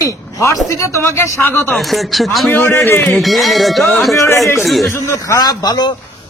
Hot सीटे তোমাকে স্বাগতম। আমিও রেডি। সুন্দর খারাপ ভালো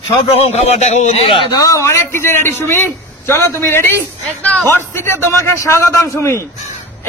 সব রকম খাবার দেখাবো বন্ধুরা। একদম অনেক কিছু রেডি সুমি, চলো তুমি রেডি? একদম। হট সিটে তোমাকে স্বাগতম সুমি।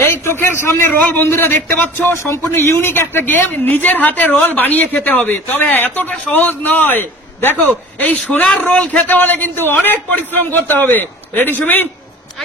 এই চোখের সামনে রোল বন্ধুরা দেখতে পাচ্ছ, সম্পূর্ণ ইউনিক একটা গেম। নিজের হাতে রোল বানিয়ে খেতে হবে, তবে এতটা সহজ নয়। দেখো এই সোনার রোল খেতে হলে কিন্তু অনেক পরিশ্রম করতে হবে। রেডি সুমি?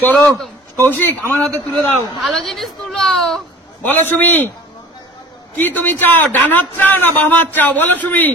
চলো একদম। কৌশিক আমার হাতে তুলে দাও। ভালো জিনিস তুলো। বলো সুমি, কি তুমি চাও? ডান হাত চাও না বাম হাত চাও? বলো সুমি।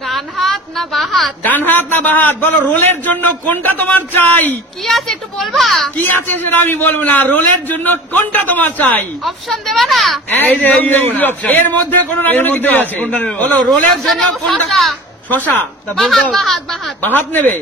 ডান হাত না বাঁ হাত? ডান হাত না বাম হাত? বলো রোলের জন্য কোনটা তোমার চাই? কি আছে একটু বলবা? কি আছে সেটা আমি বলবো না, রোলের জন্য কোনটা তোমার চাই? অপশন দেবা না? এই যে একদম দেবো না। option। এর মধ্যে কোনো না এর কোনো মধ্যে কিছু আছে, আছে। কোনটা নেবে? বলো রোলের জন্য শসা নেবো, কোনটা? শসা। শশা? তা বাঁ বলতে হাত, হবে। বাঁ হাত, বাঁ হাত। বাহাত নেবে?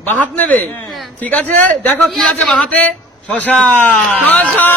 বাহাত নেবে? হ্যাঁ। ঠিক আছে, দেখো কি কি আছে আছে? বাহাতে। শশা শশা।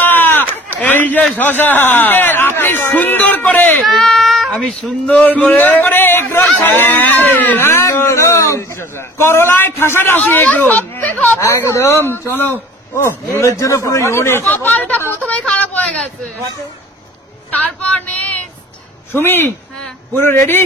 এই যে শশা আপনি সুন্দর করে আমি সুন্দর করে এগরোল সাজিয়ে হ্যাঁ, দিচ্ছেন। সুন্দর একদম। করে শসা। করলায় ঠাসাঠাসি এগরোল। সবথেকে অপছন্দ। একদম চলো। ও রোলের জন্য পুরো ইউনিক। কপালটা প্রথমেই খারাপ হয়ে গেছে। তারপর নেক্সট। সুমি হ্যাঁ পুরো রেডি?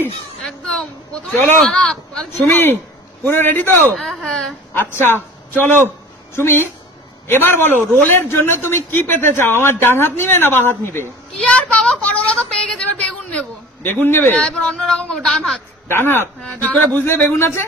একদম প্রথমে চলো খারাপ। আর কি সুমি খাবো? পুরো রেডি তো? হ্যাঁ। আচ্ছা চলো সুমি, এবার বলো রোলের জন্য তুমি কি পেতে চাও? আমার ডান হাত নিবে না বাঁ হাত নিবে? কি আর বাবা, করলা তো পেয়ে গেছে, এবার বেগুন নেবো। বেগুন নেবে? হ্যাঁ, এবার অন্যরকম খাবো, ডান হাত। ডান হাত? হ্যাঁ, কি ডান করে হাত। বুঝলে বেগুন আছে?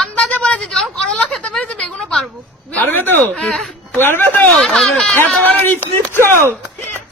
আন্দাজে বলেছি, যখন করলা খেতে পেরেছি বেগুনও পারবো। বেগুন- পারবে তো? হ্যাঁ। পারবে তো? হ্যাঁ। এত বড় রিস্ক নিচ্ছ?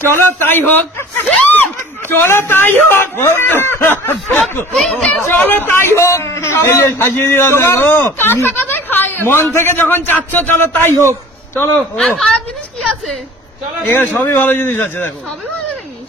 চলো তাই হোক, চলো তাই হোক, চলো তাই হোক। এই যে সাজিয়ে দিলাম তোমার- দেখো। কাঁচা কাঁচাই খাই এবার। মন থেকে যখন চাচ্ছ চলো তাই হোক। চলো আর খারাপ জিনিস কি আছে? চলো এখানে সুমি। সবই ভালো জিনিস আছে দেখো। সবই ভালো জিনিস।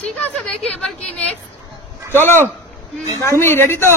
ঠিক আছে, দেখি এবার কি নেক্সট। চলো তুমি রেডি তো?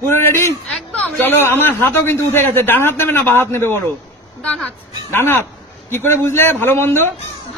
পুরো রেডি? একদম চলো ready। আমার হাতও কিন্তু উঠে গেছে। ডান হাত নেবে না বাঁ হাত নেবে বলো? ডান হাত। ডান হাত? কি করে বুঝলে ভালো মন্দ?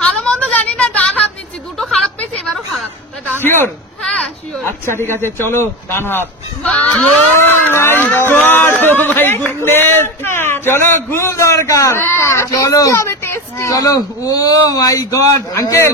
ভালো মন্দ জানি না, ডান হাত নিচ্ছি। দুটো খারাপ পেয়েছি, এবারও খারাপ। তাই ডান হাত। শিওর? হ্যাঁ শিওর। আচ্ছা ঠিক আছে চলো ডান হাত। বাহ। মাই গড, ও মাই গুডনেস, চলো খুব দরকার। হ্যাঁ, চলো tasty হবে, tasty। চলো, ও মাই গড আঙ্কেল,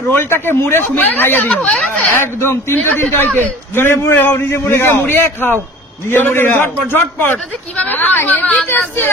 রোলটাকে মুড়ে সুমি হয়ে গেছে, খাইয়ে দিন। হয়ে গেছে? একদম তিনটে হয়ে গেছে আইটেম। নিজে মুড়ে খাও, নিজে মুড়ে খাও। মুড়িয়ে খাও, নিজে চলো, মুড়িয়ে চলো, খাও। ঝটপট ঝটপট। এটা যে কিভাবে খাবো আমার আন্দাজে।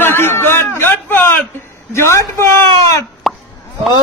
মাই গড, ঝটপট ঝটপট। ও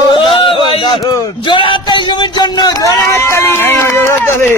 দারুণ। জোরে হাততালি সুমির জন্য, জোরে হাততালি।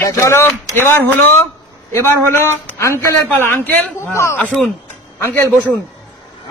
দেখো। চলো এবার হলো আঙ্কেলের পালা। আঙ্কেল আসুন, আঙ্কেল বসুন।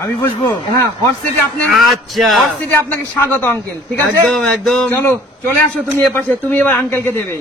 আমি বুঝবো। হ্যাঁ হট সিটে আপনি, আচ্ছা হট সিটে আপনাকে স্বাগত আঙ্কেল। ঠিক আছে একদম একদম চলো চলে আসো তুমি এ পাশে, তুমি এবার আঙ্কেলকে দেবে।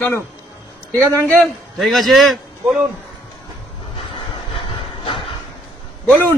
চলো ঠিক আছে আঙ্কেল, ঠিক আছে। বলুন বলুন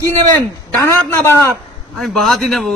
কি নেবেন? ডান হাত না বাঁ হাত? আমি বাহাতি নেবো।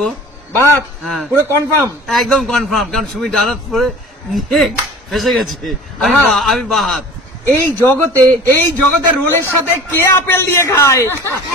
বাঁ হাত? হ্যাঁ। পুরো কনফার্ম? একদম কনফার্ম, কারণ সুমি ডানাত পরে নিয়ে ফেসে গেছে। আমি বাহাত। এই জগতে রোলের সাথে কে আপেল দিয়ে খায়?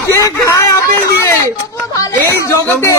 কে খায় আপেল দিয়ে? তবুও ভালো। এই জগতে,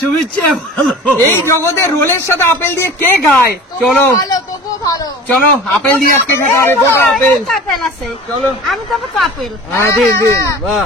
সুমির চেয়ে ভালো। এই জগতে রোলের সাথে আপেল দিয়ে কে খায়? চলো তবুও ভালো, তবুও ভালো। চলো আপেল দিয়ে আজকে খেতে হবে, গোটা আপেল। আপেল আছে, চলো আমি তো তো আপেল। হ্যাঁ দিন দিন। বাহ।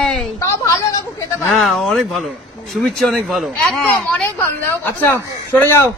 এই তাও ভালো কাকু খেতে পারে। হ্যাঁ অনেক ভালো, সুমির চেয়ে অনেক ভালো। একদম অনেক ভালো। দেখো কত আচ্ছা ভালো। সরে যাও।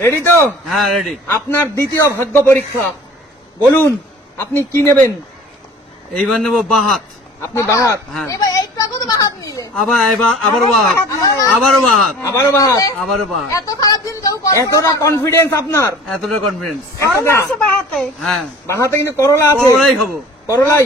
রেডি তো? হ্যাঁ রেডি। আপনার দ্বিতীয় ভাগ্য পরীক্ষা, বলুন আপনি কি নেবেন? এইবার নেবো বাহাত। আপনি বাঁ হাত? হ্যাঁ এবার এইটাকেও তো বাহাত নিলে। আবারও বাহাত। আবারও বাহাত। আবারও বাঁ হাত? আবারও বাহাত। এত খারাপ জিনিস যাবো এতটা কনফিডেন্স আপনার? এতটা কনফিডেন্স। এতটা? আছে বাহাতে। হ্যাঁ বাঁ হাতে কিন্তু করলা আছে। করলাই খাবো। করলাই?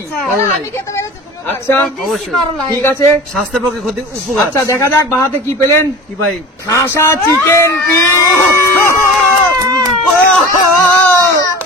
আমি খেতে পেরেছি, তুমিও পারবে। আচ্ছা অবশ্যই। ঠিক আছে। স্বাস্থ্যের পক্ষে ক্ষতি উপকার। আচ্ছা দেখা যাক বাঁ হাতে কি পেলেন। কি ভাই? ঠাসা চিকেন পিস।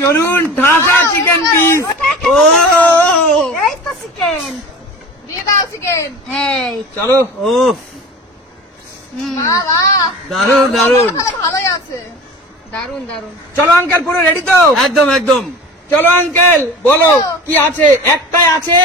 চলুন ঠাসা চিকেন পিস। ও এই তো চিকেন। দিয়ে দাও চিকেন। এই চলো ও বাহ বাহ। দারুণ দারুণ। তাহলে ভালোই আছে। দারুণ দারুণ। চলো আঙ্কেল পুরো রেডি তো? একদম একদম। চলো আঙ্কেল বলো কি আছে? একটাই আছে,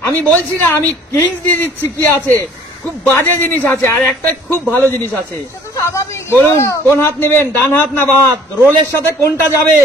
আমি বলছি না, আমি হিন্টস দিয়ে দিচ্ছি কি আছে। খুব বাজে জিনিস আছে আর একটা খুব ভালো জিনিস আছে। সে তো স্বাভাবিক। বলুন কোন হাত নেবেন, ডান হাত না বাঁ হাত? রোলের সাথে কোনটা যাবে?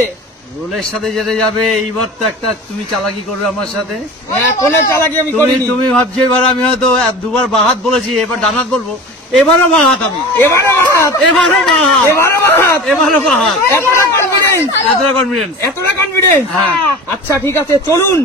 রোলের সাথে যেতে যাবে এইবার তো একটা তুমি চালাকি করবে আমার সাথে। হ্যাঁ কোনো চালাকি আমি তুমি করিনি। তুমি ভাবছো এবার আমি হয়তো দুবার বাহাত বলেছি, এবার ডানাত বলবো, এবারও বাহাত আমি, এবারও বাহাত, এবারও বাহাত, এবারও বাহাত, এবারও বাহাত। এতটা কনফিডেন্স, এতটা কনফিডেন্স। এতটা কনফিডেন্স। হ্যাঁ। আচ্ছা ঠিক আছে, চলুন।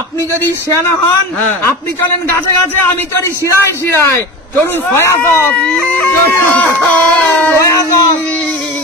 আপনি যদি সেনা হন, হ্যাঁ। আপনি চলেন গাছে গাছে, আমি চলি শিরায় শিরায়। চলুন সয়া সস,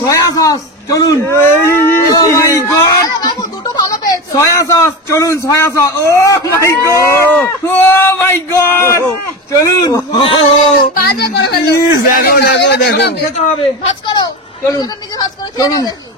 সয়া সস, চলুন। Oh my God! বাবু দুটো ভালো পেয়েছো। সয়া সস, চলুন সয়া সস। ও মাই গড, ও মাই গড, চলুন। বাজে করে ফেললো। Please, দেখো, দেখো, দেখো। খেতে হবে। ভাজ করো। চলুন। নিজেদের নিজে ভাজ করে খেয়ে চলুন। নাও দেখি।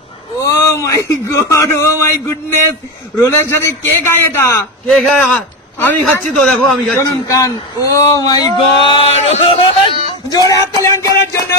ও মাই গড, ও মাই গুডনেস, রোলের সাথে কে খায় এটা? কে খায়? আমি খাচ্ছি তো, দেখো আমি খাচ্ছি। চলুন কান। ও মাই গড, জোরে হাত তালি আঙ্কেলের জন্য।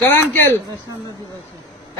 চল আঙ্কেল,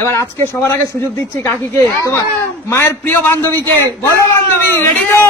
এবার আজকে সবার আগে সুযোগ দিচ্ছি কাকিকে, তোমার মায়ের প্রিয় বান্ধবীকে। বলো বান্ধবী, রেডি তো?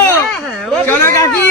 চলো কাকি,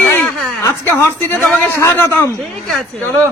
আজকে হট সিটে তোমাকে স্বাগতম। ঠিক আছে, চলো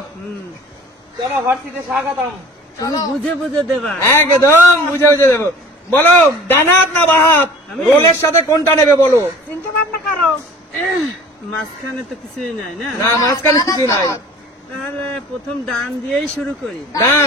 চলো, হট সিটে স্বাগতম। তুমি বুঝে বুঝে দেবা। একদম বুঝে বুঝে দেবো। বলো ডান হাত না বাঁ হাত, রোলের সাথে কোনটা নেবে বলো? চিন্তা ভাবনা করো। মাঝখানে তো কিছুই নাই না, না মাঝখানে কিছু নাই। তাহলে প্রথম ডান দিয়েই শুরু করি। ডান,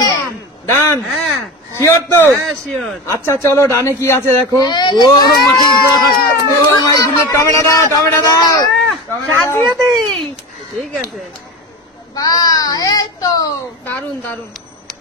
ডান, হ্যাঁ শিওর তো? হ্যাঁ শিওর। আচ্ছা চলো, ডানে কি আছে দেখো। ও মাই গড, ও মাই গড, টমেটো দাও, টমেটো দাও, সাজিয়ে দিই। ঠিক আছে, বাহ, এই তো দারুন দারুন।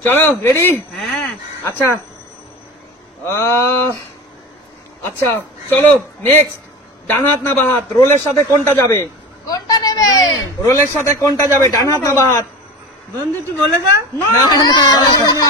চলো রেডি। হ্যাঁ আচ্ছা আচ্ছা চলো নেক্সট। ডান হাত না বাঁ হাত, রোলের সাথে কোনটা যাবে? কোনটা নেবে? রোলের সাথে কোনটা যাবে, ডান হাত না বাঁ হাত? বন্ধু একটু বলে যা। না, না,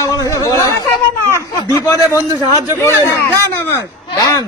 বলা যাবে না। বিপদে বন্ধু সাহায্য করবে না। ডান আমার। ডান,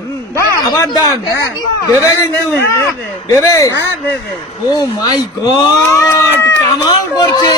আবার ডান, হ্যাঁ ভেবে কিন্তু, ভেবে। ভেবে। হ্যাঁ ভেবে। ও মাই গড, কামাল করছে,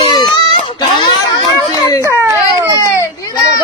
কামাল করছে। এই যে, দিয়ে দাও।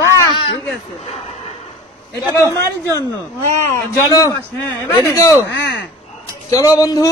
বাহ, ঠিক আছে, এটা চলো। তোমারই জন্য। হ্যাঁ। চলো হ্যাঁ রেডি এবারে তো? হ্যাঁ চলো বন্ধু,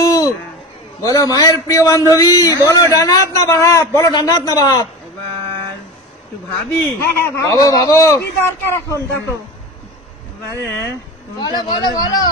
বলো মায়ের প্রিয় বান্ধবী, বলো ডান হাত না বাঁ হাত, বলো ডান হাত না বাঁ হাত? এবার একটু ভাবি। হ্যাঁ, হ্যাঁ, ভাবো, ভাবো। কি দরকার এখন দেখো। এবারে বলো বলো বলো।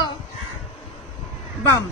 বাম।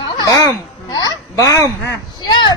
বাবা। বাম, হ্যাঁ? বাম, হ্যাঁ শিওর?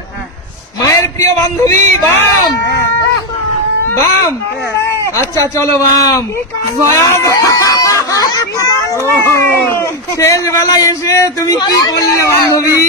মায়ের প্রিয় বান্ধবী, বাম, বাম। আচ্ছা চলো বাম। শেষ বেলায় এসে তুমি কি করলে বান্ধবী?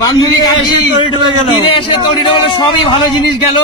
বান্ধবী কাকি তরি ডুবে গেল। ফিরে এসে তরি ডুবে গেল, সবই ভালো জিনিস গেল।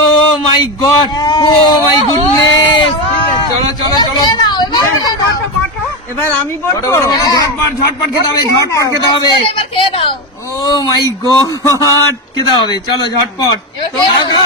মাই গড, ও মাই গুডনেস। চলো চলো চলো, খেয়ে নাও, এবার খেয়ে নাও। এবার আমি বড় বলবো। বড় বড়, ঝটপট ঝটপট খেতে হবে, ঝটপট খেতে হবে। এবার খেয়ে নাও। ও মাই গড, খেতে হবে, চলো ঝটপট।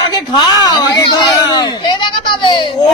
আগে খাও, আগে খাও। খেয়ে দেখাতে হবে। ও,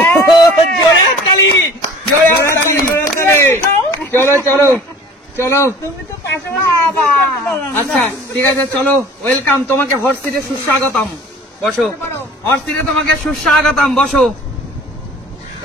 জোরে হাততালি, জোরে হাততালি, জোরে হাততালি। চলো চলো চলো। তুমি তো পাশাপাশি কিছুই করতে পারো না। আচ্ছা ঠিক আছে, চলো ওয়েলকাম, তোমাকে হট সিটে সুস্বাগতম। বসো, হট সিটে তোমাকে সুস্বাগতম, বসো।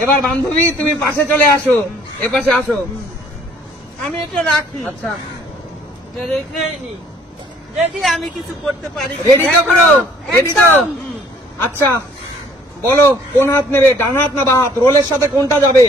এবার বান্ধবী তুমি পাশে চলে আসো, এ পাশে আসো। আমি এটা রাখি, আচ্ছা এটা রেখেই নি, দেখি আমি কিছু করতে পারি কি। রেডি তো পুরো, রেডি তো? আচ্ছা বলো কোন হাত নেবে, ডান হাত না বাঁ হাত, রোলের সাথে কোনটা যাবে?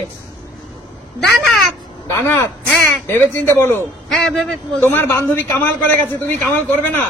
ডান হাত। ডান হাত। হ্যাঁ, ভেবে চিন্তে বলো। হ্যাঁ, ভেবে বলছি। তোমার বান্ধবী কামাল করে গেছে, তুমি কামাল করবে না?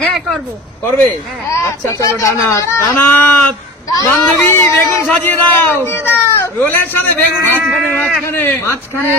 হ্যাঁ, করবো। করবে? হ্যাঁ। আচ্ছা ঠিক চলো আছে, ডান হাত, দাঁড়াও। ডান হাত। দাঁড়াও। বান্ধবী বেগুন সাজিয়ে দাও, দিয়ে দাও। রোলের সাথে বেগুন মাঝখানে, মাঝখানে, মাঝখানে।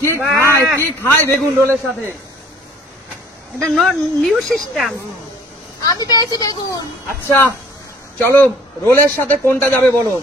কি খায়, কি খায় বেগুন রোলের সাথে? এটা নিউ সিস্টেম। আমি পেয়েছি বেগুন। আচ্ছা চলো, রোলের সাথে কোনটা যাবে বলো?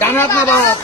ডান হাত না বাঁ হাত?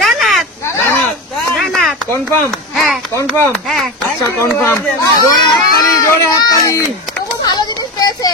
ডান হাত। ডান হাত। ডান হাত। কনফার্ম? হ্যাঁ, কনফার্ম? হ্যাঁ। আচ্ছা কনফার্ম। জোরে হাততালি, জোরে হাততালি। খুব ভালো জিনিস পেয়েছে।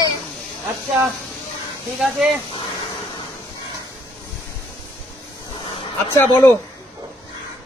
আচ্ছা ঠিক আছে। আচ্ছা বলো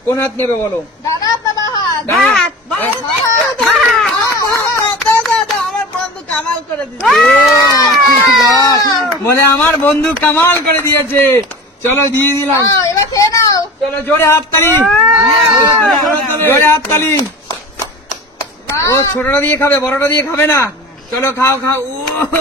কোন হাত নেবে বলো? ডান হাত না বাঁ হাত? ডান হাত। বাঁ হাত। আমার বন্ধু কামাল করে দিচ্ছে। বলে আমার বন্ধু কামাল করে দিয়েছে। চলো দিয়ে দিলাম। নাও, এবার খেয়ে নাও। চলো জোরে হাততালি, জোরে হাততালি। ও ছোটটা দিয়ে খাবে, বড়টা দিয়ে খাবে না। চলো খাও খাও।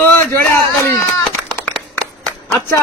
ও জোরে হাততালি। আচ্ছা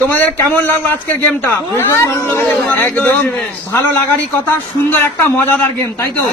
তোমাদের কেমন লাগলো আজকের গেমটা? ভীষণ ভালো লেগেছে, খুব আনন্দ একদম হয়েছে। ভালো লাগারই কথা, সুন্দর একটা মজাদার গেম, তাই তো?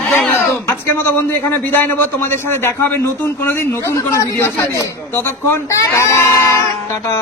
আজকের মতো বন্ধু এখানে বিদায় নেবো, তোমাদের সাথে দেখা হবে নতুন কোনো দিন নতুন কোনো ভিডিওর সাথে। ততক্ষণ টাটা টাটা।